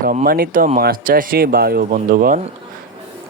সম্মানিত মাছ চাষি ভাই ও বন্ধুগণ,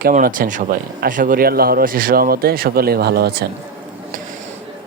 কেমন আছেন সবাই? আশা করি আল্লাহর অশেষ রহমতে সকলেই ভালো আছেন।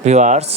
ভিউয়ার্স,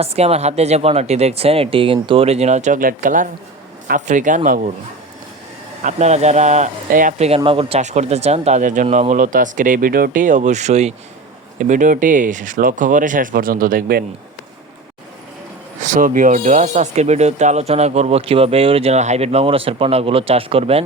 আজকে আমার হাতে যে পোনাটি দেখছেন এটি কিন্তু অরিজিনাল চকলেট কালার আফ্রিকান মাগুর। আপনারা যারা এই আফ্রিকান মাগুর চাষ করতে চান তাদের জন্য মূলত আজকের এই ভিডিওটি, অবশ্যই এই ভিডিওটি লক্ষ্য করে শেষ পর্যন্ত দেখবেন। সো ভিউয়ার্স, আজকের ভিডিওতে আলোচনা করব কিভাবে অরিজিনাল হাইব্রিড মাগুর মাছের পোনাগুলো চাষ করবেন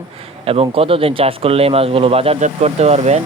এবং কতদিন চাষ করলে এই মাছগুলো বাজারজাত করতে পারবেন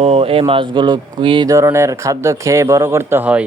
ও এই মাছগুলো কী ধরনের খাদ্য খেয়ে বড় করতে হয়,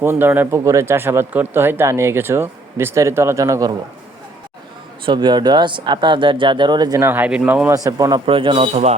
কোন ধরনের পুকুরে চাষাবাদ করতে হয় তা নিয়ে কিছু বিস্তারিত আলোচনা করব। সো ভিউয়ার্স, আপনাদের যাদের অরিজিনাল হাইব্রিড মাগুর মাছের পোনা প্রয়োজন অথবা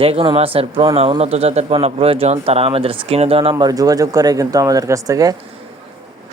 যে কোনো মাছের পোনা, উন্নত জাতের পোনা প্রয়োজন, তারা আমাদের স্ক্রিনে দেওয়া নাম্বারে যোগাযোগ করে কিন্তু আমাদের কাছ থেকে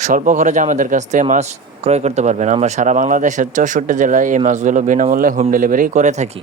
স্বল্প খরচে আমাদের কাছ থেকে মাছ ক্রয় করতে পারবেন। আমরা সারা বাংলাদেশের 64 জেলায় এই মাছগুলো বিনামূল্যে হোম ডেলিভারি করে থাকি।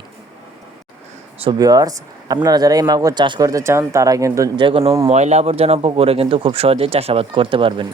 সো ভিউয়ার্স, আপনারা যারা এই মাগুর চাষ করতে চান তারা কিন্তু যে কোনো ময়লা আবর্জনা পুকুরে কিন্তু খুব সহজেই চাষাবাদ করতে পারবেন।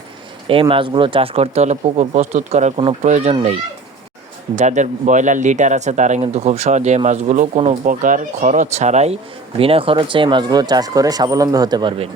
এই মাছগুলো চাষ করতে হলে পুকুর প্রস্তুত করার কোনো প্রয়োজন নেই। যাদের ব্রয়লার লিটার আছে তারা কিন্তু খুব সহজে এই মাছগুলো কোনো প্রকার খরচ ছাড়াই বিনা খরচে এই মাছগুলো চাষ করে স্বাবলম্বী হতে পারবেন।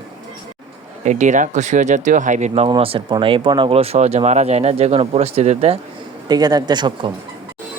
এটি রাক্ষসীয় জাতীয় হাইব্রিড মাগুর মাছের পোনা। এই পোনাগুলো সহজে মারা যায় না, যে কোনো পরিস্থিতিতে টিকে থাকতে সক্ষম।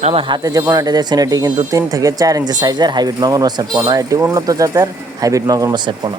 আমার হাতে যে পোনাটি দেখছেন এটি কিন্তু 3 থেকে 4 ইঞ্চি সাইজের হাইব্রিড মাগুর মাছের পোনা। এটি উন্নত জাতের হাইব্রিড মাগুর মাছের পোনা।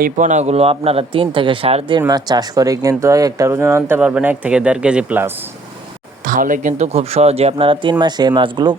এই পোনাগুলো আপনারা 3 থেকে 3.5 মাস চাষ করে কিন্তু একটা ওজন আনতে পারবেন 1 থেকে 1.5 কেজি প্লাস। তাহলে কিন্তু খুব সহজে আপনারা 3 মাসে এই মাছগুলো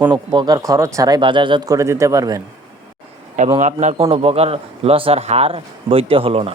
কোনো প্রকার খরচ ছাড়াই বাজারজাত করে দিতে পারবেন এবং আপনার কোনো প্রকার লসের হার বইতে হলো না।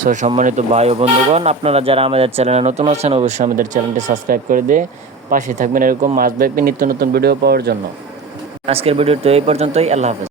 সো সম্মানিত ভাই ও বন্ধুগণ, আপনারা যারা আমাদের চ্যানেলে নতুন আছেন অবশ্যই আমাদের চ্যানেলটি সাবস্ক্রাইব করে দিয়ে পাশে থাকবেন এরকম মাছব্যাপী নিত্য নতুন ভিডিও পাওয়ার জন্য। আজকের ভিডিওটি এই পর্যন্তই। আল্লাহ হাফেজ।